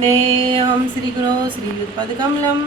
वन्देऽहं श्रीगुरो श्रीयुतपदकमलं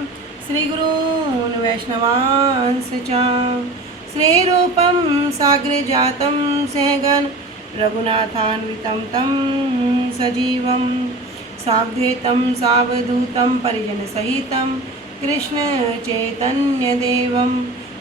श्रीगुरून् वैष्णवांश्च च श्रीरूपं साग्रजातं सहगण रघुनाथान्वितं तं सजीवं साद्वैतं सावधूतं परिजनसहितं कृष्णचैतन्यदेवं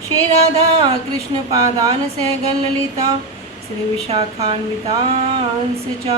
श्रीराधा कृष्णपादान् सहगण ललिता श्रीविशाखान्वितांश्च च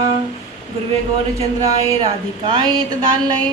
गुरुवे गौरचंद्राय राधिकाय तदालये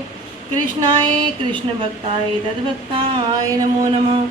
कृष्णाय कृष्णभक्ताय तद्भक्ताय नमो नमः।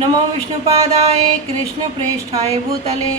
नमो विष्णुपादाय कृष्णप्रेष्ठाय भूतले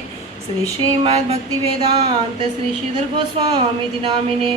श्री श्रीमद्भक्तिवेदांत श्री श्रीधर गोस्वामी नामिने।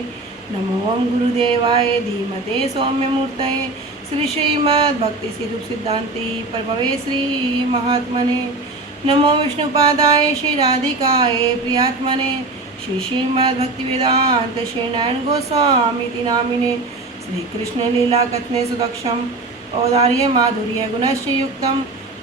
नमो ओम गुरुदेवाय धीमते सौम्यमूर्तये श्री श्रीमद्भक्ति सिद्धांति प्रभवे श्री महात्मने। नमो विष्णुपादाय श्री राधिकाय प्रियात्मने श्री श्रीमद्भक्तिवेदांत श्रीनारायण गोस्वामी नामिने। श्री कृष्ण लीला कथने सुदक्षम औदार्य माधुर्य गुणश्च युक्तम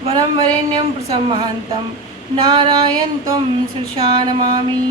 वरम वरेण्यम प्रसमहंतम नारायण तम शीर्षा नमामि।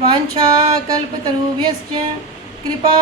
वाञ्छाकल्पतरुभ्यश्च कृपा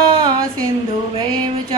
सिन्धुभ्यैव च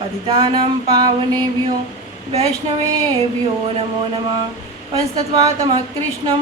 पतितानां पावनेभ्यो वैष्णवेभ्यो नमो नमः। पंचतत्त्वात्मकं कृष्णं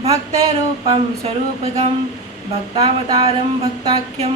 भक्तरूपं स्वरूपकं भक्तावतारं भक्ताख्यं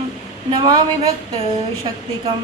नमामि भक्तशक्तिकं।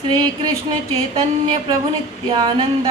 श्रीकृष्ण चैतन्य प्रभु नित्यानंद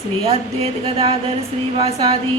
श्री अद्वैत गदाधर श्रीवासादि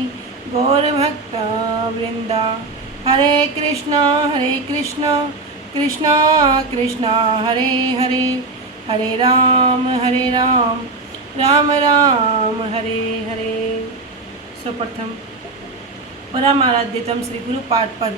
गौरभक्तवृंद। हरे कृष्णा कृष्णा कृष्णा हरे हरे हरे राम राम राम हरे हरे। सर्वप्रथम परम आराध्यतम श्री गुरु पाठ पर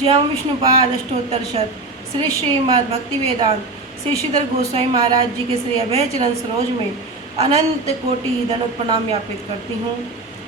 जय विष्णुपाद अष्टोत्तर शत श्री श्रीमद् भक्ति वेदांत श्री श्रीधर गोस्वामी महाराज जी के श्री अभय चरण सरोज में अनंत कोटि दंडवत प्रणाम ज्ञापित करती हूँ।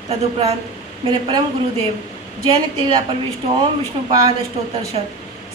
तदुपरांत मेरे परम गुरुदेव जैन तीला प्रविष्ट ओम विष्णुपाद अष्टोत्तर शत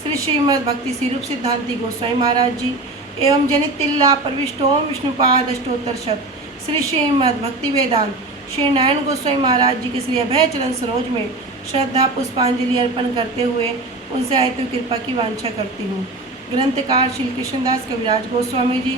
श्री श्रीमद् भक्ति स्वरूप सिद्धांति गोस्वामी महाराज जी एवं जनित तिल्ला प्रविष्ट ओम विष्णुपाद अष्टोत्तर शत श्री श्रीमद् भक्ति वेदांत श्री नारायण गोस्वामी महाराज जी के श्री अभय चरण सरोज में श्रद्धा पुष्पांजलि अर्पण करते हुए उनसे आयतु कृपा की वांछा करती हूँ। ग्रंथकार श्री कृष्णदास कविराज गोस्वामी जी,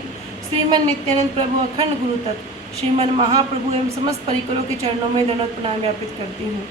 श्रीमन नित्यानंद प्रभु अखंड गुरु तत्व श्रीमन महाप्रभु एवं समस्त परिकरों के चरणों में दंडवत प्रणाम व्यापित करती हूँ।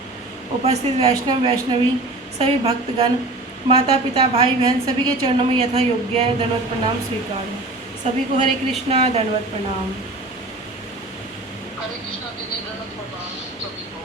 उपस्थित वैष्णव वैष्णवी सभी भक्तगण माता पिता भाई बहन सभी के चरणों में यथा योग्य है दंडवत प्रणाम स्वीकार है। सभी को हरे कृष्णा दंडवत प्रणाम। हरे कृष्णा दीदी दंडवत प्रणाम सभी को।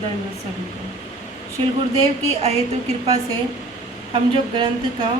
धन्यवाद सभी को। श्री गुरुदेव की अहेतु कृपा से हम जो ग्रंथ का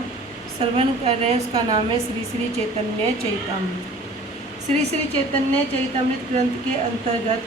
श्रवण कर रहे हैं उसका नाम है श्री श्री चैतन्य चैतामृत। श्री श्री चैतन्य चैतामृत ग्रंथ के अंतर्गत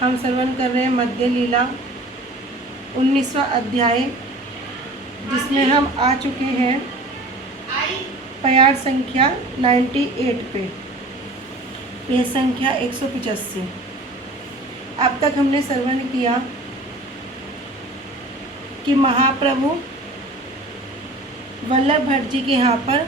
हम श्रवण कर रहे हैं मध्य लीला 19वां अध्याय, जिसमें हम आ चुके हैं प्यार संख्या 98 पे, पेज संख्या 185। अब तक हमने श्रवण किया कि महाप्रभु वल्लभ भट्ट जी के यहाँ पर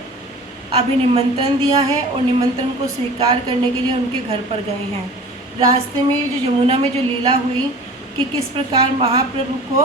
अभी निमंत्रण दिया है और निमंत्रण को स्वीकार करने के लिए उनके घर पर गए हैं। रास्ते में जो यमुना में जो लीला हुई कि किस प्रकार महाप्रभु को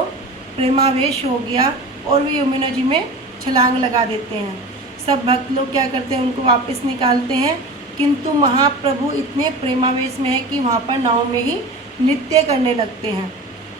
प्रेमावेश हो गया और वे यमुना जी में छलांग लगा देते हैं। सब भक्त लोग क्या करते हैं, उनको वापस निकालते हैं, किंतु महाप्रभु इतने प्रेमावेश में है कि वहाँ पर नाव में ही नृत्य करने लगते हैं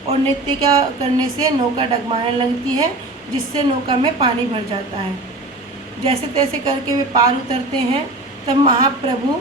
और नृत्य क्या करने से नौका डगमाने लगती है, जिससे नौका में पानी भर जाता है। जैसे तैसे करके वे पार उतरते हैं। तब महाप्रभु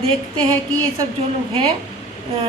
देखते हैं कि ये सब जो लोग हैं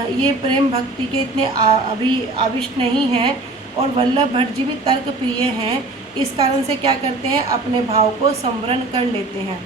ये प्रेम भक्ति के इतने अभी आविष्ट नहीं हैं और वल्लभ भट्ट जी भी तर्क प्रिय हैं। इस कारण से क्या करते हैं, अपने भाव को संवरण कर लेते हैं।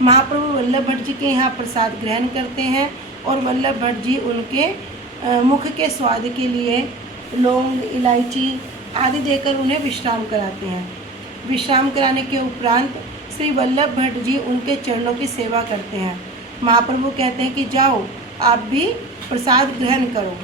महाप्रभु वल्लभ भट्ट जी के यहाँ प्रसाद ग्रहण करते हैं और वल्लभ भट्ट जी उनके मुख के स्वाद के लिए लौंग इलायची आदि देकर उन्हें विश्राम कराते हैं। विश्राम कराने के उपरांत श्री वल्लभ भट्ट जी उनके चरणों की सेवा करते हैं। महाप्रभु कहते हैं कि जाओ आप भी प्रसाद ग्रहण करो।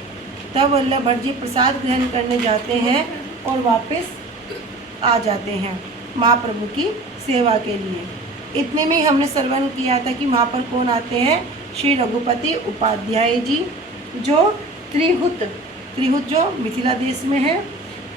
तब वल्लभ भट्ट जी प्रसाद ग्रहण करने जाते हैं और वापस आ जाते हैं महाप्रभु की सेवा के लिए। इतने में हमने श्रवण किया था कि वहाँ पर कौन आते हैं, श्री रघुपति उपाध्याय जी, जो त्रिहुत जो मिथिला देश में है,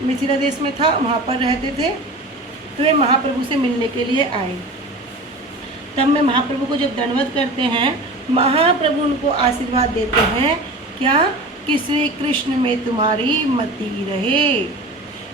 मिथिला देश में था, वहाँ पर रहते थे। तो वे महाप्रभु से मिलने के लिए आए। तब में महाप्रभु को जब दंडवत करते हैं, महाप्रभु उनको आशीर्वाद देते हैं क्या कि श्री कृष्ण में तुम्हारी मति रहे।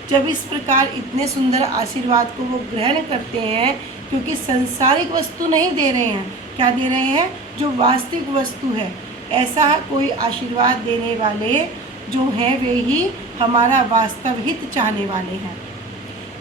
जब इस प्रकार इतने सुंदर आशीर्वाद को वो ग्रहण करते हैं, क्योंकि सांसारिक वस्तु नहीं दे रहे हैं, क्या दे रहे हैं, जो वास्तविक वस्तु है, ऐसा कोई आशीर्वाद देने वाले जो हैं वे ही हमारा वास्तव हित चाहने वाले हैं।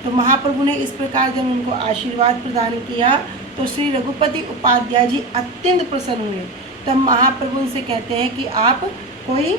तो महाप्रभु ने इस प्रकार जब उनको आशीर्वाद प्रदान किया तो श्री रघुपति उपाध्याय जी अत्यंत प्रसन्न हुए। तब महाप्रभु उनसे कहते हैं कि आप कोई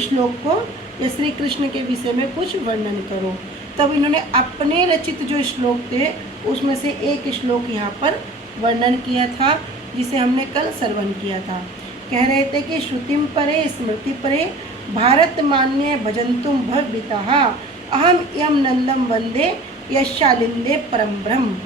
श्लोक को या श्री कृष्ण के विषय में कुछ वर्णन करो। तब इन्होंने अपने रचित जो श्लोक थे उसमें से एक श्लोक यहाँ पर वर्णन किया था, जिसे हमने कल श्रवण किया था। कह रहे थे कि श्रुतिम परे स्मृति परे भारत मान्य भजंतुम भवभीताः अहम यम नंदम वंदे यशालिंदे परम ब्रह्म।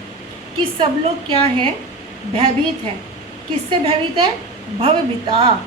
कि सब लोग क्या हैं, भयभीत हैं। किससे भयभीत है, भवभीता।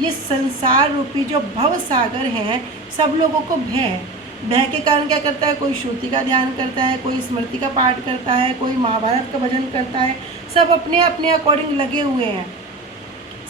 ये संसार रूपी जो भव सागर है, सब लोगों को भय है। भय के कारण क्या करता है, कोई श्रुति का ध्यान करता है, कोई स्मृति का पाठ करता है, कोई महाभारत का भजन करता है। सब अपने अपने अकॉर्डिंग लगे हुए हैं,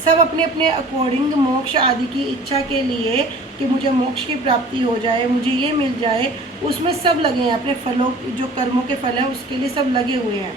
सब अपने अपने अकॉर्डिंग मोक्ष आदि की इच्छा के लिए कि मुझे मोक्ष की प्राप्ति हो जाए, मुझे ये मिल जाए, उसमें सब लगे हैं। अपने फलों, जो कर्मों के फल हैं उसके लिए सब लगे हुए हैं।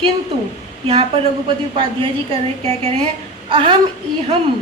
किंतु यहाँ पर रघुपति उपाध्याय जी क्या कह रहे हैं, अहम इहम,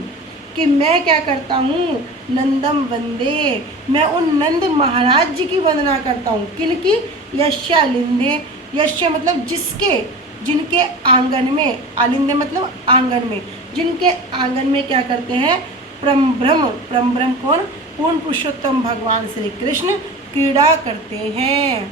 कि मैं क्या करता हूँ, नंदम वंदे, मैं उन नंद महाराज जी की वंदना करता हूँ। किनकी, यशालिंदे। यश मतलब जिसके, जिनके आंगन में, आलिंदे मतलब आंगन में, जिनके आंगन में क्या करते हैं, परम ब्रह्म। परम ब्रह्म कौन, पूर्ण पुरुषोत्तम भगवान श्री कृष्ण क्रीड़ा करते हैं।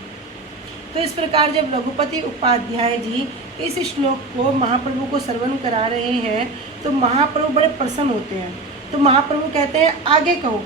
तो इस प्रकार जब रघुपति उपाध्याय जी इस श्लोक को महाप्रभु को श्रवण करा रहे हैं तो महाप्रभु बड़े प्रसन्न होते हैं। तो महाप्रभु कहते हैं आगे कहो।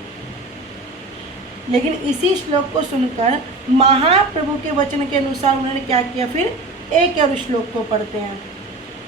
लेकिन इसी श्लोक को सुनकर महाप्रभु के वचन के अनुसार उन्होंने क्या किया, फिर एक और श्लोक को पढ़ते हैं।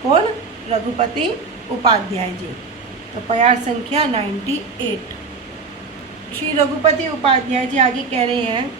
कौन, रघुपति उपाध्याय जी। तो प्यार संख्या 98। श्री रघुपति उपाध्याय जी आगे कह रहे हैं,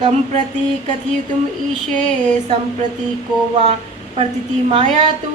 कम प्रति कथितुम ईशे संप्रति को वा प्रतिति माया तु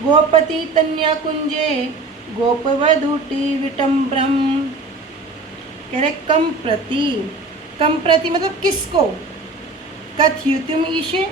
गोपति तन्या कुंजे गोपवधूटी विटम्ब्रम। कह रहे कम प्रति, कम प्रति मतलब किसको, कथितुम ईशे,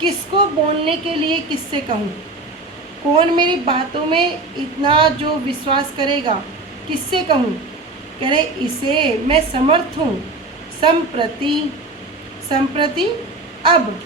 किसको बोलने के लिए, किससे कहूँ, कौन मेरी बातों में इतना जो विश्वास करेगा, किससे कहूँ। कह रहे इसे मैं समर्थ हूँ, संप्रति, संप्रति अब,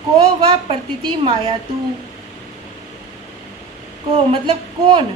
को व प्रतिति मायातु, को मतलब कौन,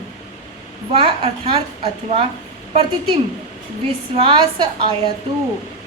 वह अर्थात अथवा, प्रतितिम विश्वास आयातु,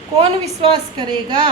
कौन विश्वास करेगा,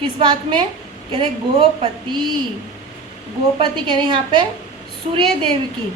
किस बात में। कह रहे गोपति, गोपति कह रहे यहाँ पे सूर्य देव की,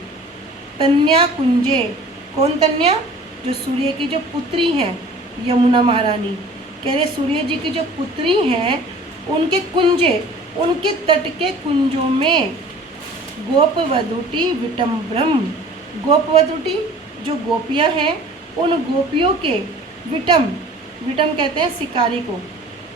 तन्या कुंजे, कौन तन्या, जो सूर्य की जो पुत्री है यमुना महारानी। कह रहे सूर्य जी की जो पुत्री हैं उनके कुंजे, उनके तट के कुंजों में गोपवधूटी विटम्ब्रम, गोपवधूटी जो गोपियां हैं उन गोपियों के, विटम, विटम कहते हैं शिकारी को,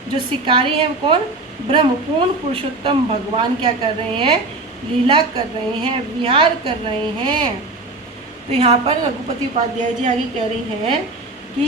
जो शिकारी हैं कौन, ब्रह्म पूर्ण पुरुषोत्तम भगवान क्या कर रहे हैं, लीला कर रहे हैं, विहार कर रहे हैं। तो यहाँ पर रघुपति उपाध्याय जी आगे कह रही हैं कि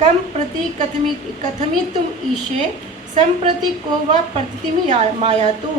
कम प्रति कथमी तुम ईशे संप्रति को व प्रतिति माया तो,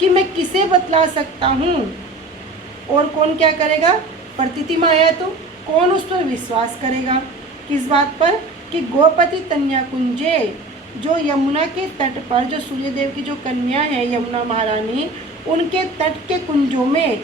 कि मैं किसे बतला सकता हूँ और कौन क्या करेगा, प्रतिति माया तो, कौन उस पर विश्वास करेगा, किस बात पर, कि गोपति तन्या कुंजे, जो यमुना के तट पर, जो सूर्यदेव की जो कन्या है यमुना महारानी, उनके तट के कुंजों में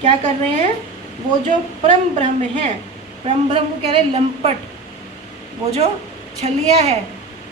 क्या कर रहे हैं, वो जो परम ब्रह्म है, परम ब्रह्म को कह रहे लंपट, वो जो छलिया है,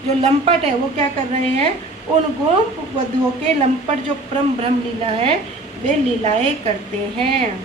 जो लंपट है, वो क्या कर रहे हैं, उन गोप वधुओं के लंपट जो परम ब्रह्म लीला है वे लीलाएं करते हैं।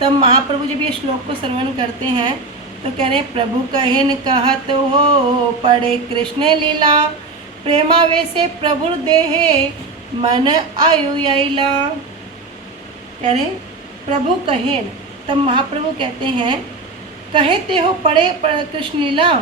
तब महाप्रभु जब ये श्लोक को श्रवण करते हैं तो कह रहे प्रभु कहिन कहत हो पड़े कृष्ण लीला, प्रेमावेशे प्रभु देहे मन आयुला। कह रहे प्रभु कहेन, तब महाप्रभु कहते हैं कहते हो पड़े कृष्ण लीला,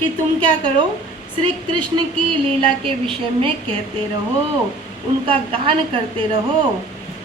कि तुम क्या करो, श्री कृष्ण की लीला के विषय में कहते रहो, उनका गान करते रहो।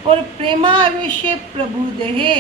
और प्रेमावेश प्रभु देहे,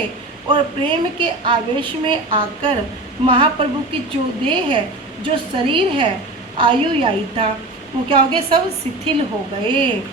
और प्रेम के आवेश में आकर महाप्रभु की जो देह है, जो शरीर है, आयु याई था, वो क्या हो गए, सब शिथिल हो गए।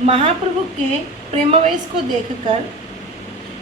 महाप्रभु के प्रेमावेश को देखकर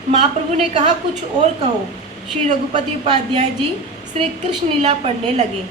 महाप्रभु ने कहा, कुछ और कहो। श्री रघुपति उपाध्याय जी श्री कृष्ण लीला पढ़ने लगे।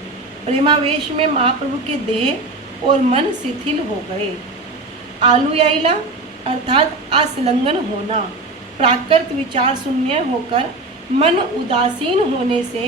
प्रेमावेश में महाप्रभु के देह और मन शिथिल हो गए। आलुयाइला अर्थात असंलग्न होना, प्राकृत विचार शून्य होकर मन उदासीन होने से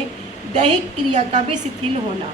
दैहिक क्रिया का भी शिथिल होना।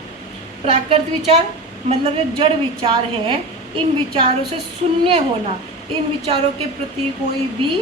प्राकृत विचार मतलब जो जड़ विचार हैं, इन विचारों से शून्य होना, इन विचारों के प्रति कोई भी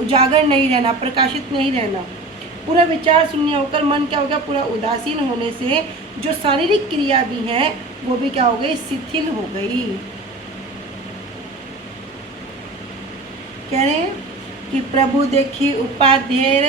उजागर नहीं रहना, प्रकाशित नहीं रहना। पूरा विचार शून्य होकर मन क्या हो गया, पूरा उदासीन होने से जो शारीरिक क्रिया भी है वो भी क्या हो गई, शिथिल हो गई। कह रहे हैं कि प्रभु देखी उपाध्याय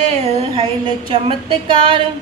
हैल चमत्कार,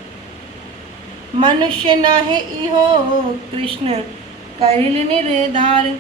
मनुष्य नाहे इहो कृष्ण करिल निर्धार।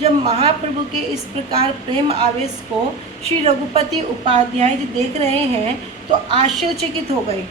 जब महाप्रभु के इस प्रकार प्रेम आवेश को श्री रघुपति उपाध्याय जी देख रहे हैं तो आश्चर्यचकित हो गए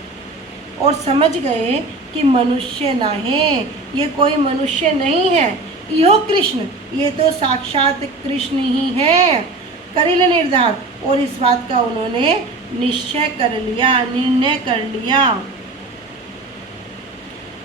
और समझ गए कि मनुष्य नाहे, ये कोई मनुष्य नहीं है, इहो कृष्ण, ये तो साक्षात कृष्ण ही है। करिल निर्धार, और इस बात का उन्होंने निश्चय कर लिया, निर्णय कर लिया।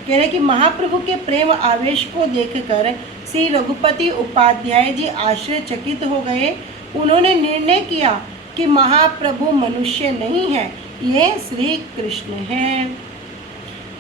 कह रहे कि महाप्रभु के प्रेम आवेश को देखकर श्री रघुपति उपाध्याय जी आश्चर्यचकित हो गए। उन्होंने निर्णय किया कि महाप्रभु मनुष्य नहीं है, ये श्री कृष्ण है।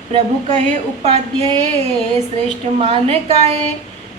प्रभु कहे उपाध्याय श्रेष्ठ मान काए,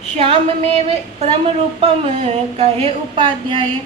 श्याम में वे परम रूपम कहे उपाध्याय।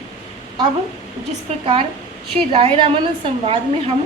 अब जिस प्रकार श्री राय रामानंद संवाद में हम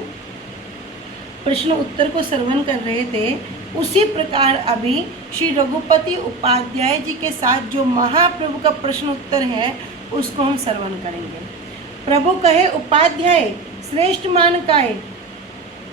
प्रश्न उत्तर को श्रवण कर रहे थे, उसी प्रकार अभी श्री रघुपति उपाध्याय जी के साथ जो महाप्रभु का प्रश्न उत्तर है उसको हम श्रवण करेंगे। प्रभु कहे उपाध्याय श्रेष्ठ मान काए,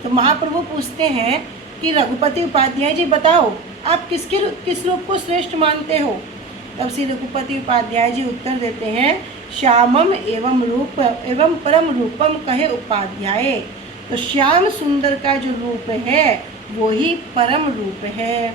तो महाप्रभु पूछते हैं कि रघुपति उपाध्याय जी बताओ आप किस रूप को श्रेष्ठ मानते हो। तब श्री रघुपति उपाध्याय जी उत्तर देते हैं, श्यामम एवं रूप एवं परम रूपम कहे उपाध्याय। तो श्याम सुंदर का जो रूप है वो ही परम रूप है।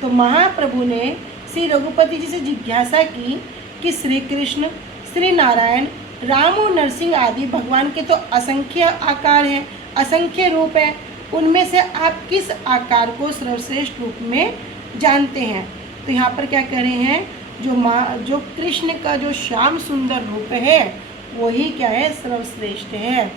तो महाप्रभु ने श्री रघुपति जी से जिज्ञासा की कि श्री कृष्ण, श्री नारायण, राम और नरसिंह आदि भगवान के तो असंख्य आकार हैं, असंख्य रूप हैं, उनमें से आप किस आकार को सर्वश्रेष्ठ रूप में जानते हैं। तो यहाँ पर क्या कह रहे हैं, जो कृष्ण का जो श्याम सुंदर रूप है वही क्या है, सर्वश्रेष्ठ है,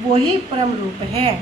वही परम रूप है।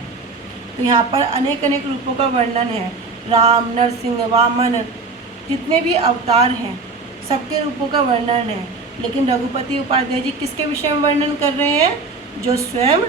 तो यहाँ पर अनेक अनेक रूपों का वर्णन है। राम, नरसिंह, वामन, जितने भी अवतार हैं सबके रूपों का वर्णन है। लेकिन रघुपति उपाध्याय जी किसके विषय में वर्णन कर रहे हैं, जो स्वयं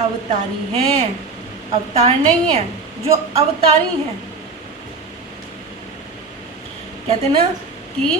अवतारी हैं, अवतार नहीं है, जो अवतारी हैं। कहते ना कि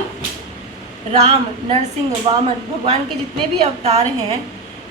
राम, नरसिंह, वामन, भगवान के जितने भी अवतार हैं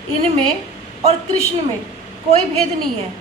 इनमें और कृष्ण में कोई भेद नहीं है।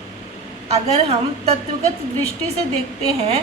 अगर हम तत्वगत दृष्टि से देखते हैं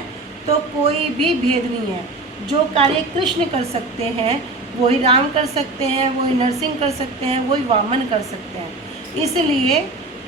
तो कोई भी भेद नहीं है। जो कार्य कृष्ण कर सकते हैं वही राम कर सकते हैं, वही नरसिंह कर सकते हैं, वही वामन कर सकते हैं। इसलिए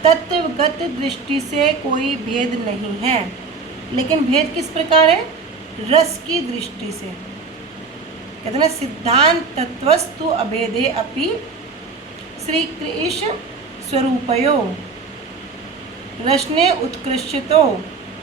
तत्वगत दृष्टि से कोई भेद नहीं है। लेकिन भेद किस प्रकार है, रस की दृष्टि से। कहते हैं सिद्धांत तत्वस्तु अभेदे अपि श्री कृष्ण स्वरूपयो रसने उत्कृष्टतो,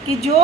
कि जो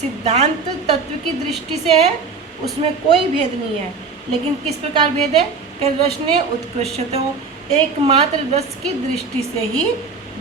सिद्धांत तत्व की दृष्टि से है उसमें कोई भेद नहीं है। लेकिन किस प्रकार भेद है कि रसने उत्कृष्टतो, एकमात्र रस की दृष्टि से ही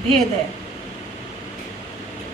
भेद है।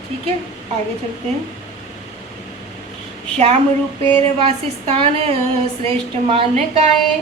ठीक है, आगे चलते हैं। श्याम रूपेर वासिस्थान श्रेष्ठ मान काए,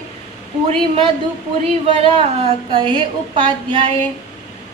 पूरी मधुपुरी वरा कहे उपाध्याय।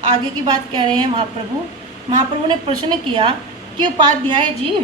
आगे की बात कह रहे हैं महाप्रभु। महाप्रभु ने प्रश्न किया कि उपाध्याय जी,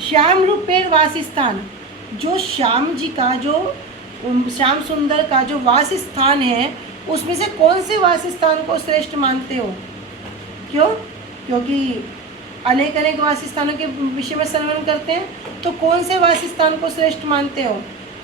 श्याम रूपेर वासिस्थान, जो श्याम जी का, जो श्याम सुंदर का जो वासस्थान है उसमें से कौन से वासस्थान को श्रेष्ठ मानते हो। क्यों? क्योंकि अनेक अनेक वासस्थानों के विषय में श्रवण करते हैं, तो कौन से वासस्थान को श्रेष्ठ मानते हो?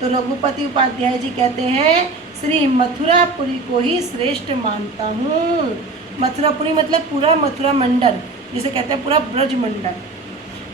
तो रघुपति उपाध्याय जी कहते हैं श्री मथुरापुरी को ही श्रेष्ठ मानता हूँ। मथुरापुरी मतलब पूरा मथुरा मंडल, जिसे कहते हैं पूरा ब्रज मंडल।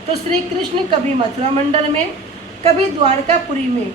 तो श्री कृष्ण कभी मथुरा मंडल में, कभी द्वारकापुरी में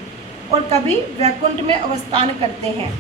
और कभी वैकुंठ में अवस्थान करते हैं।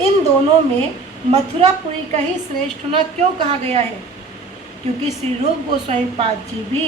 इन दोनों में मथुरापुरी का ही श्रेष्ठ होना क्यों कहा गया है? क्योंकि श्री रूप गोस्वामी पाद जी भी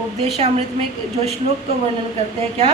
उपदेशामृत में जो श्लोक का वर्णन करते हैं, क्या?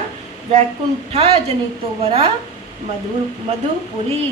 वैकुंठा जनितो वरा मधुपुरी,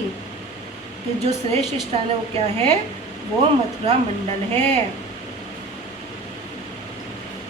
कि जो श्रेष्ठ स्थान है वो क्या है? वो मथुरा मंडल है।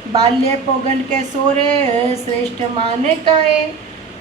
बाल्य पौगंड कैसोर श्रेष्ठ माने काए,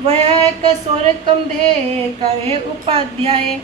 वह कसोर कम धे कहे उपाध्याय।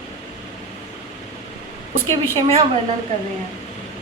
उसके विषय में हम वर्णन कर रहे हैं।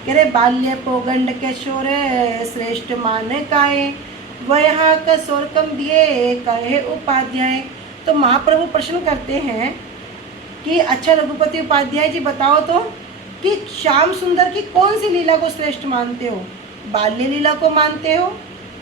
कह रहे बाल्य पौगंड कैशोर श्रेष्ठ माने काए, वह कसोर कम दिए कहे उपाध्याय। तो महाप्रभु प्रश्न करते हैं कि अच्छा रघुपति उपाध्याय जी बताओ तो कि श्याम सुंदर की कौन सी लीला को श्रेष्ठ मानते हो? बाल्य लीला को मानते हो,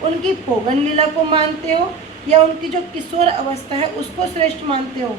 उनकी पौगंड लीला को मानते हो, या उनकी जो किशोर अवस्था है उसको श्रेष्ठ मानते हो?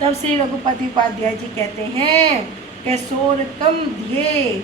तब श्री रघुपति उपाध्याय जी कहते हैं किशोर कम ध्येय,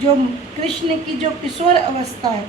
जो कृष्ण की जो किशोर अवस्था है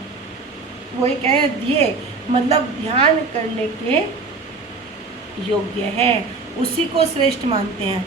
वो एक है ध्येय, मतलब ध्यान करने के योग्य है, उसी को श्रेष्ठ मानते हैं।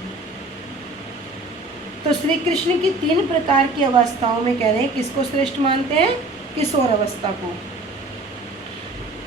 तो श्री कृष्ण की 3 प्रकार की अवस्थाओं में कह रहे हैं किसको श्रेष्ठ मानते हैं? किशोर अवस्था को।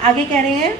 आगे कह रहे हैं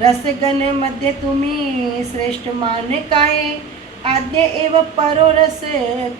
रसगन मध्य तुम्ही श्रेष्ठ माने काहे, आद्य एवं परो रस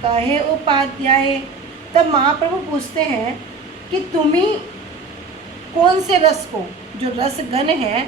कहे उपाध्याय। तब महाप्रभु पूछते हैं कि तुम्ही कौन से रस को, जो रसगन है,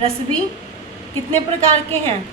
रस भी कितने प्रकार के हैं?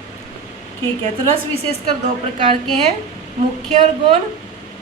ठीक है, तो रस विशेषकर 2 प्रकार के हैं, मुख्य और गौण।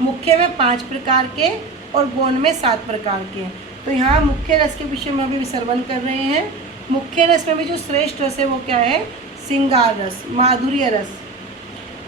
मुख्य में 5 प्रकार के और गौण में 7 प्रकार के। तो यहाँ मुख्य रस के विषय में अभी श्रवण कर रहे हैं। मुख्य रस में भी जो श्रेष्ठ रस है वो क्या है? श्रृंगार रस, माधुर्य रस।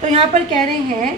तो यहाँ पर कह रहे हैं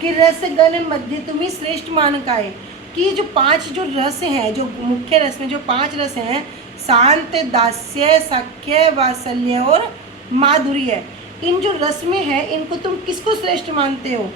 कि रसगन मध्य तुम्ही श्रेष्ठ मान का है, कि जो 5 जो रस हैं, जो मुख्य रस में जो 5 रस हैं, शांत, दास्य, सख्य, वात्सल्य और माधुर्य, इन जो रस में है इनको तुम किसको श्रेष्ठ मानते हो?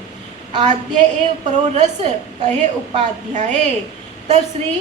आद्य एवं परो रस कहे उपाध्याय। तब श्री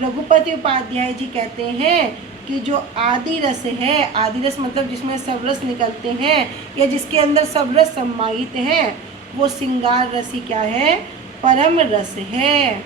रघुपति उपाध्याय जी कहते हैं कि जो आदि रस है, आदि रस मतलब जिसमें सब रस निकलते हैं या जिसके अंदर सब रस समाहित हैं, वो श्रृंगार रस ही क्या है? परम रस है।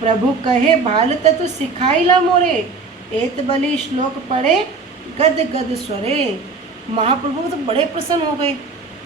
प्रभु कहे भाल तत्व सिखाइला मोरे, एत बलि श्लोक पढ़े गद गद स्वरे। महाप्रभु तो बड़े प्रसन्न हो गए,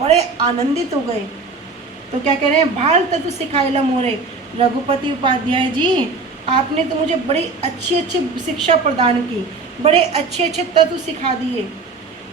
बड़े आनंदित हो गए। तो क्या कह रहे हैं? भाल तत्व सिखाइला मोरे, रघुपति उपाध्याय जी आपने तो मुझे बड़ी अच्छी अच्छी शिक्षा प्रदान की, बड़े अच्छे अच्छे तत्व सिखा दिए।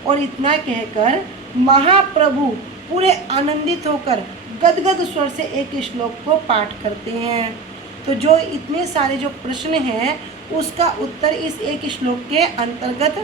और इतना कहकर महाप्रभु पूरे आनंदित होकर गदगद स्वर से एक श्लोक को पाठ करते हैं। तो जो इतने सारे जो प्रश्न हैं उसका उत्तर इस एक श्लोक के अंतर्गत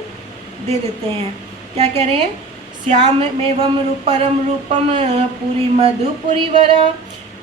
दे देते हैं। क्या कह रहे हैं? श्याम मेवम रूपरम रूपम पुरी मधुपुरी वरा,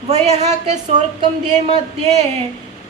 वयहा के सोरकम ध्ये मध्य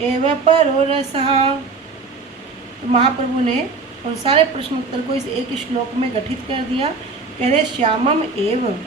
एवं परो रसहा। तो महाप्रभु ने उन सारे प्रश्न उत्तर को इस एक श्लोक में गठित कर दिया। कह रहे श्यामम एवं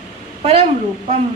परम रूपम,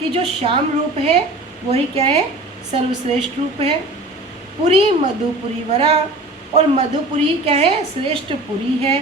कि जो श्याम रूप है वही क्या है? सर्वश्रेष्ठ रूप है। पुरी मधुपुरी वरा, और मधुपुरी क्या है? श्रेष्ठ पुरी है।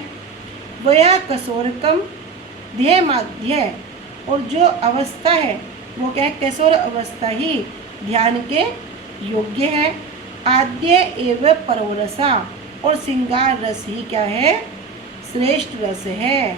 वया कसोरकम ध्येय माध्य, और जो अवस्था है वो क्या है? किशोर अवस्था ही ध्यान के योग्य है। आद्य एवं परोरसा, और श्रृंगार रस ही क्या है? श्रेष्ठ रस है।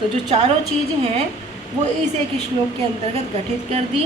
तो जो चारों चीज़ हैं वो इस एक श्लोक के अंतर्गत गठित कर दी।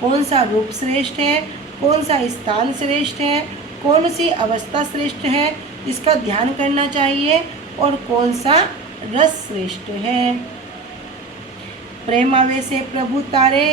कौन सा रूप श्रेष्ठ है, कौन सा स्थान श्रेष्ठ है, कौन सी अवस्था श्रेष्ठ है इसका ध्यान करना चाहिए, और कौन सा रस श्रेष्ठ है। प्रेम आवेशे प्रभु तारे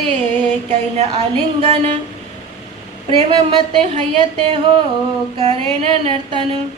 कैल आलिंगन, प्रेम मत हयते हो करे न नर्तन।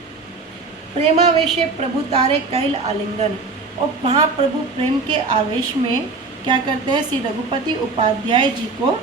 प्रेमावेश प्रभु तारे कैल आलिंगन। और महाप्रभु प्रेम के आवेश में क्या करते हैं, श्री रघुपति उपाध्याय जी को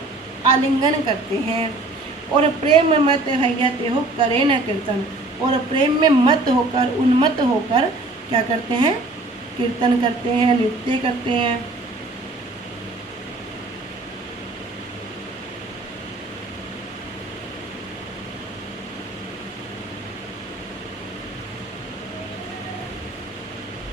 आलिंगन करते हैं। और प्रेम मत हयते हो करे न कीर्तन। और प्रेम में मत होकर, उन्मत्त होकर क्या करते हैं, कीर्तन करते हैं, नृत्य करते हैं।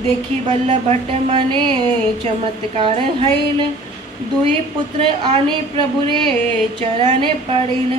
देखी बल्लभ भट्ट मने चमत्कार हैल। दुई पुत्र आने प्रभु रे चरण पड़िल।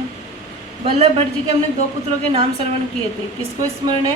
बल्लभ भट्ट जी के हमने 2 पुत्रों के नाम श्रवण किए थे, किसको स्मरण है,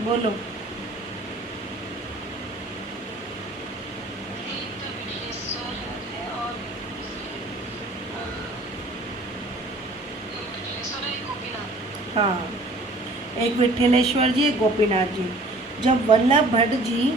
बोलो। एक तो विश्वेश्वर है और विश्वेश्वर है, गोपीनाथ। हाँ, एक विठलेश्वर जी, एक गोपीनाथ जी। जब वल्लभ भट्ट जी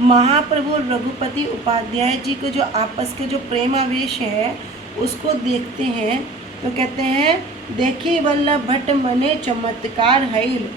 महाप्रभु और रघुपति उपाध्याय जी को जो आपस के जो प्रेम आवेश है उसको देखते हैं तो कहते हैं, देखी वल्लभ भट्ट मने चमत्कार हैल।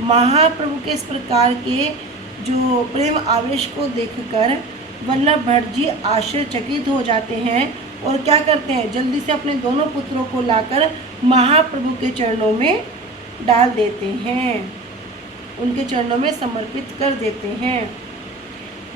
महाप्रभु के इस प्रकार के जो प्रेम आवेश को देखकर वल्लभ भट्ट जी आश्चर्यचकित हो जाते हैं और क्या करते हैं, जल्दी से अपने दोनों पुत्रों को लाकर महाप्रभु के चरणों में डाल देते हैं, उनके चरणों में समर्पित कर देते हैं।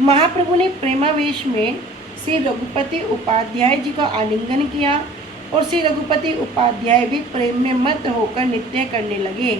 महाप्रभु ने प्रेमावेश में श्री रघुपति उपाध्याय जी का आलिंगन किया और श्री रघुपति उपाध्याय भी प्रेम में मत होकर नृत्य करने लगे।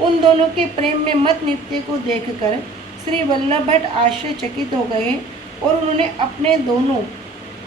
उन दोनों के प्रेम में मत नृत्य को देखकर श्री वल्लभ भट्ट आश्चर्यचकित हो गए और उन्होंने अपने दोनों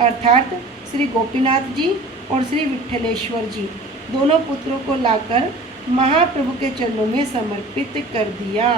अर्थात श्री गोपीनाथ जी और श्री विठलेश्वर जी दोनों पुत्रों को लाकर महाप्रभु के चरणों में समर्पित कर दिया।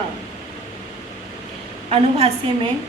अनुभाष्य में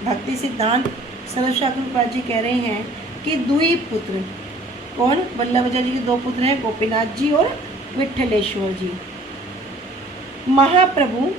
भक्ति सिद्धांत सर्वशास्त्र जी कह रहे हैं कि दुई पुत्र, कौन, वल्लभाचार्य जी के 2 पुत्र हैं, गोपीनाथ जी और विठलेश्वर जी। महाप्रभु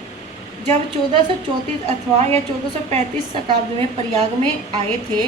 जब 1434 अथवा या 1435 शताब्दी में प्रयाग में आए थे,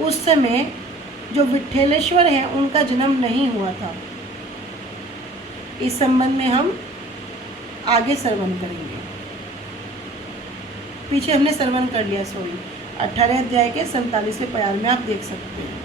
उस समय जो विठलेश्वर हैं उनका जन्म नहीं हुआ था। इस संबंध में हम आगे श्रवण करेंगे, पीछे हमने श्रवण कर लिया, 18 अध्याय के 47वें प्यार में आप देख सकते हैं।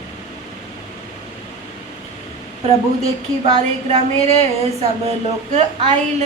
प्रभु देखी बारे ग्रामे रे सब लोक आइल।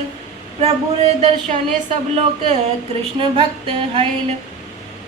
प्रभु रे दर्शने सब लोग कृष्ण भक्त हैल।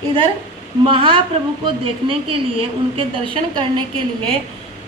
इधर महाप्रभु को देखने के लिए, उनके दर्शन करने के लिए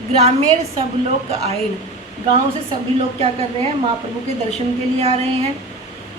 ग्रामीण सब लोग आइल। गांव से सभी लोग क्या कर रहे हैं, महाप्रभु के दर्शन के लिए आ रहे हैं।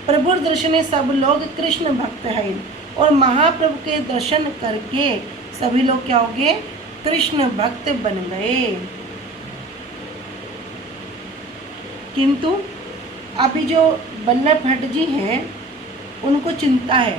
प्रभु दर्शने सब लोग कृष्ण भक्त हैल। और महाप्रभु के दर्शन करके सभी लोग क्या हो गए, कृष्ण भक्त बन गए। किंतु अभी जो वल्लभ भट्ट जी हैं उनको चिंता है,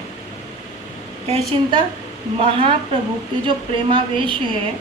क्या चिंता, महाप्रभु के जो प्रेमावेश है,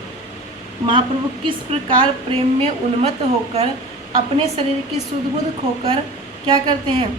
महाप्रभु किस प्रकार प्रेम में उन्मत्त होकर अपने शरीर की सुध बुध खोकर क्या करते हैं,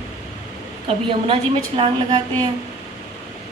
कभी यमुना जी में छलांग लगाते हैं,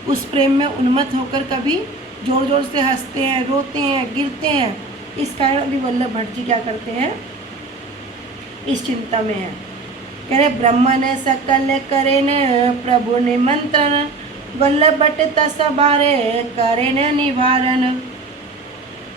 उस प्रेम में उन्मत्त होकर कभी जोर जोर से हंसते हैं, रोते हैं, गिरते हैं। इस कारण अभी वल्लभ भट्ट जी क्या करते हैं, इस चिंता में है। कह रहे ब्रह्मन सकल करेन प्रभु निमंत्रण। वल्लभ भट्ट तसबारे करेन निवारण।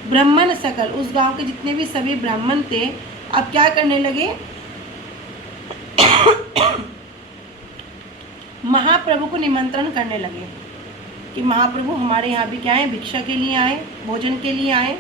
ब्राह्मण सकल, उस गांव के जितने भी सभी ब्राह्मण थे, अब क्या करने लगे, महाप्रभु को निमंत्रण करने लगे कि महाप्रभु हमारे यहाँ भी क्या है, भिक्षा के लिए आए, भोजन के लिए आए।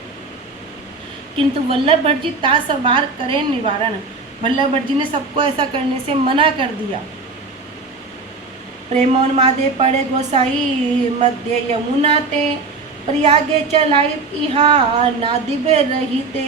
किंतु वल्लभ भट्ट जी तासबार करें निवारण, वल्लभ भट्ट जी ने सबको ऐसा करने से मना कर दिया। प्रेमोन्मादे पड़े गोसाई मध्य यमुना ते। प्रयागे चलाई इहा नादिबे रहीते।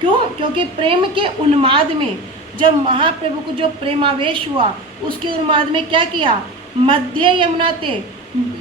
क्यों, क्योंकि प्रेम के उन्माद में जब महाप्रभु को जो प्रेमावेश हुआ, उसके उन्माद में क्या किया, मध्य यमुना ते,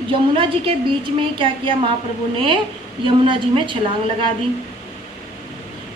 यमुना जी के बीच में क्या किया, महाप्रभु ने यमुना जी में छलांग लगा दी।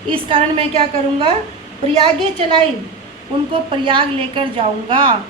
इस कारण मैं क्या करूँगा, प्रयागे चलाई, उनको प्रयाग लेकर जाऊंगा।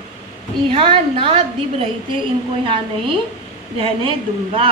यहाँ ना दिब रही थे, इनको यहाँ नहीं रहने दूंगा।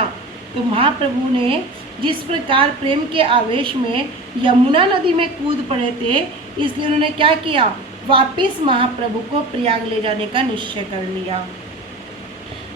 तो महाप्रभु ने जिस प्रकार प्रेम के आवेश में यमुना नदी में कूद पड़े थे, इसलिए उन्होंने क्या किया, वापिस महाप्रभु को प्रयाग ले जाने का निश्चय कर लिया।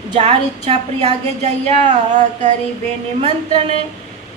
जार इच्छा प्रयागे जैया करिबे निमंत्रण,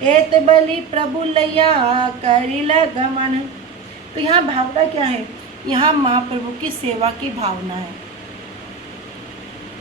एत बलि प्रभु लैया करिल गमन। तो यहाँ भावना क्या है, यहाँ महाप्रभु की सेवा की भावना है।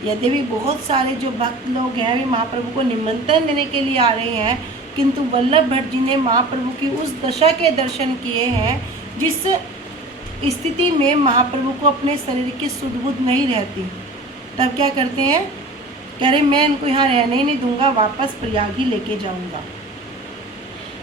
यदि भी बहुत सारे जो भक्त लोग हैं वे महाप्रभु को निमंत्रण देने के लिए आ रहे हैं, किंतु वल्लभ भट्ट जी ने महाप्रभु की उस दशा के दर्शन किए हैं जिस स्थिति में महाप्रभु को अपने शरीर की सुध बुध नहीं रहती, तब क्या करते हैं, कह रहे मैं इनको यहाँ रहने ही नहीं दूंगा, वापस प्रयाग ही लेके जाऊंगा।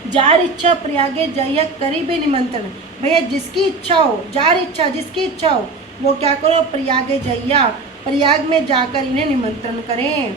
जार इच्छा प्रयागे जाइया करीबे निमंत्रण, भैया जिसकी इच्छा हो, जार इच्छा जिसकी इच्छा हो वो क्या करो, प्रयागे जाइया, प्रयाग में जाकर इन्हें निमंत्रण करें।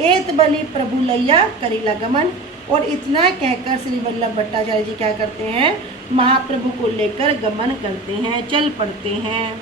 एत बलि प्रभु लैया करीला गमन, और इतना कहकर श्री वल्लभ भट्टाचार्य जी क्या करते हैं, महाप्रभु को लेकर गमन करते हैं, चल पड़ते हैं।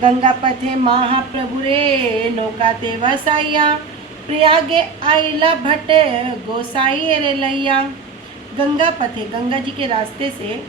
गंगा पथे महाप्रभु रे नौकाते वसाइया, प्रयागे आइला भट्ट गोसाई रे लैया। गंगा पथे, गंगा जी के रास्ते से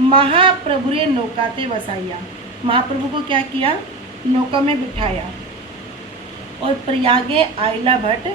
महाप्रभु रे नौकाते वसाइया, महाप्रभु को क्या किया, नौका में बिठाया, और प्रयागे आइला भट्ट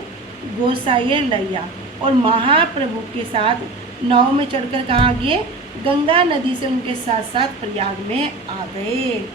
गोसाई लैया, और महाप्रभु के साथ नाव में चढ़कर कहाँ गए, गंगा नदी से उनके साथ साथ प्रयाग में आ गए।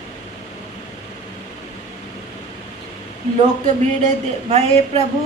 लोक भीड़ भय प्रभु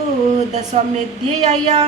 दशमिध्य आया,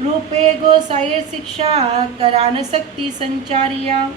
रूपे गोसाई शिक्षा करान शक्ति संचारिया।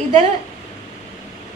इधर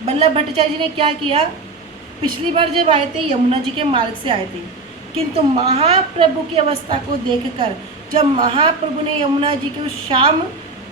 वल्लभ भट्टाचार्य जी ने क्या किया, पिछली बार जब आए थे यमुना जी के मार्ग से आए थे, किंतु महाप्रभु की अवस्था को देखकर जब महाप्रभु ने यमुना जी के उस श्याम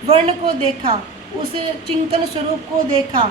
वर्ण को देखा, उस चिंतन स्वरूप को देखा,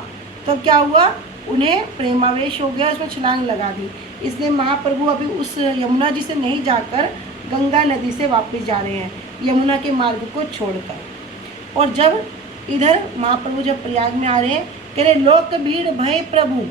तो क्या हुआ, उन्हें प्रेमावेश हो गया, उसमें छलांग लगा दी। इसलिए महाप्रभु अभी उस यमुना जी से नहीं जाकर गंगा नदी से वापस जा रहे हैं, यमुना के मार्ग को छोड़कर। और जब इधर महाप्रभु जब प्रयाग में आ रहे हैं, कह रहे लोक भीड़ भय प्रभु,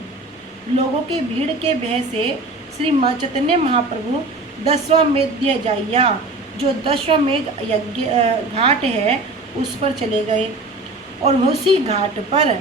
लोगों की भीड़ के भय से श्री माँ चैतन्य महाप्रभु 10वां मेघ जाइया, जो 10वां मेघ यज्ञ घाट है उस पर चले गए, और उसी घाट पर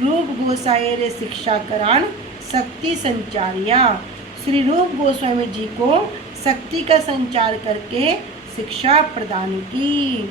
रूप गोसाई रे शिक्षा करान शक्ति संचारिया, श्री रूप गोस्वामी जी को शक्ति का संचार करके शिक्षा प्रदान की।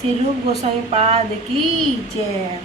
श्री रूप गोस्वामी पाद की जय।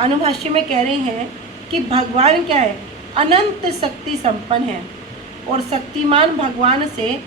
अनुभाष्य में कह रहे हैं कि भगवान क्या है, अनंत शक्ति संपन्न है, और शक्तिमान भगवान से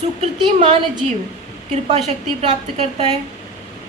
सुकृतिमान जीव कृपा शक्ति प्राप्त करता है।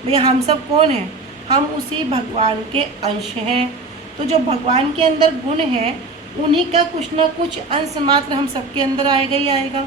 भैया हम सब कौन हैं, हम उसी भगवान के अंश हैं। तो जो भगवान के अंदर गुण है उन्हीं का कुछ ना कुछ अंश मात्र हम सबके अंदर आएगा ही आएगा।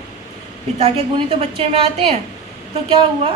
पिता के गुण ही तो बच्चे में आते हैं। तो क्या हुआ,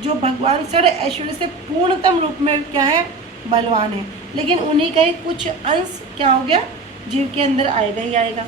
जो भगवान सर ऐश्वर्य से पूर्णतम रूप में क्या है, बलवान है, लेकिन उन्हीं का ही कुछ अंश क्या हो गया, जीव के अंदर आएगा ही आएगा।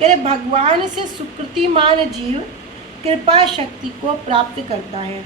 कह रहे भगवान से सुकृतिमान जीव कृपा शक्ति को प्राप्त करता है।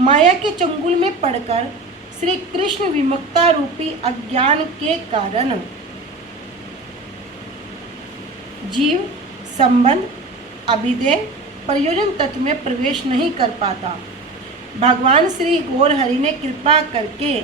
माया के चंगुल में पड़कर श्री कृष्ण विमुक्ता रूपी अज्ञान के कारण जीव संबंध अभिधेय प्रयोजन तत्व में प्रवेश नहीं कर पाता। भगवान श्री गौर हरि ने कृपा करके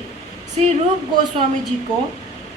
श्री रूप गोस्वामी जी को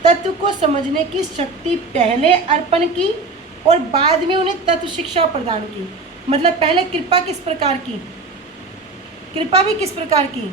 तत्व को समझने की शक्ति पहले अर्पण की और बाद में उन्हें तत्व शिक्षा प्रदान की। मतलब पहले कृपा किस प्रकार की, कृपा भी किस प्रकार की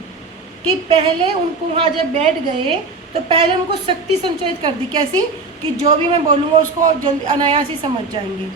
कि पहले उनको वहाँ जब बैठ गए तो पहले उनको शक्ति संचरित कर दी। कैसी कि जो भी मैं बोलूँगा उसको जल्दी अनायास ही समझ जाएंगे।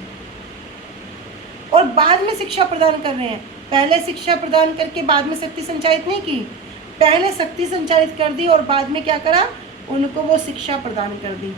और बाद में शिक्षा प्रदान कर रहे हैं। पहले शिक्षा प्रदान करके बाद में शक्ति संचारित नहीं की, पहले शक्ति संचारित कर दी और बाद में क्या करा, उनको वो शिक्षा प्रदान कर दी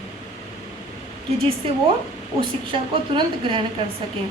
कि जिससे वो उस शिक्षा को तुरंत ग्रहण कर सकें।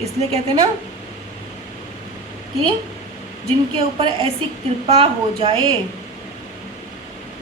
इसलिए कहते हैं ना कि जिनके ऊपर ऐसी कृपा हो जाए,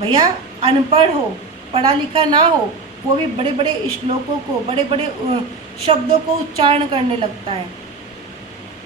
भैया अनपढ़ हो, पढ़ा लिखा ना हो, वो भी बड़े बड़े श्लोकों को, बड़े बड़े शब्दों को उच्चारण करने लगता है।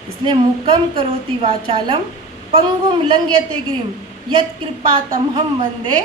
इसलिए मुकम करोति वाचालम पंगुम लंघयते गिरिम यत् कृपा तमहम वंदे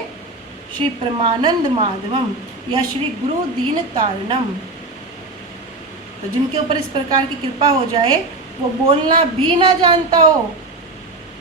श्री परमानंद माधवम। या श्री गुरु दीन तारणम। तो जिनके ऊपर इस प्रकार की कृपा हो जाए, वो बोलना भी ना जानता हो,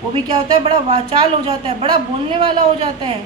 वो भी क्या होता है, बड़ा वाचाल हो जाता है, बड़ा बोलने वाला हो जाता है।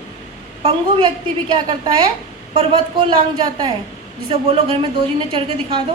पंगु व्यक्ति भी क्या करता है, पर्वत को लांघ जाता है। जिसे बोलो घर में 2 जीने चढ़ के दिखा दो,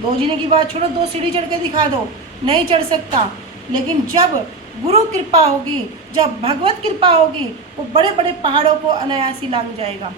2 जीने की बात छोड़ो, 2 सीढ़ी चढ़ के दिखा दो, नहीं चढ़ सकता। लेकिन जब गुरु कृपा होगी, जब भगवत कृपा होगी, वो बड़े बड़े पहाड़ों को अनायासी लांघ जाएगा,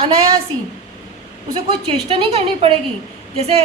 अनायासी। उसे कोई चेष्टा नहीं करनी पड़ेगी। जैसे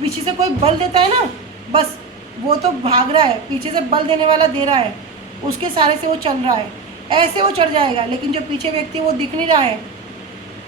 पीछे से कोई बल देता है ना, बस वो तो भाग रहा है, पीछे से बल देने वाला दे रहा है, उसके सहारे से वो चल रहा है, ऐसे वो चढ़ जाएगा। लेकिन जो पीछे व्यक्ति वो दिख नहीं रहा है,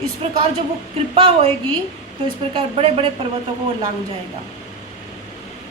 इस प्रकार जब वो कृपा होएगी तो इस प्रकार बड़े बड़े पर्वतों को वो लांघ जाएगा।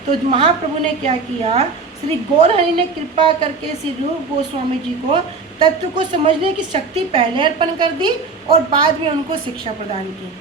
तो महाप्रभु ने क्या किया, श्री गौरहरि ने कृपा करके श्री रूप गोस्वामी जी को तत्व को समझने की शक्ति पहले अर्पण कर दी और बाद में उनको शिक्षा प्रदान की।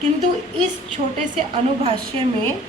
किंतु इस छोटे से अनुभाष्य में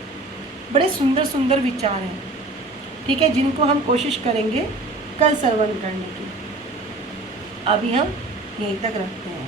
बड़े सुंदर सुंदर विचार हैं, ठीक है, जिनको हम कोशिश करेंगे कल श्रवण करने की। अभी हम यहीं तक रखते हैं।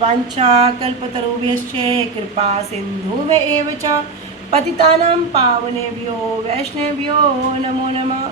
वांछा कल्पतरुभ्यश्च कृपा सिन्धुभ्येव च पतितानां पावनेभ्यो वैष्णवेभ्यो नमो नमः।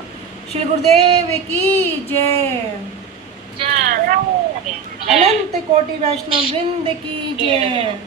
श्री गुरुदेव की जय। अनंत कोटि वैष्णव वृंद की जय।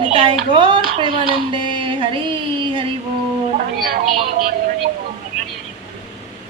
निताई गौर प्रेमानंदे। हरि हरि बोल।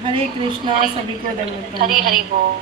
हरे कृष्णा। सभी को दंडवत। हरि हरि बोल।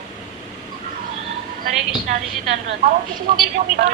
हरे कृष्णा दीदी, धन्यवाद।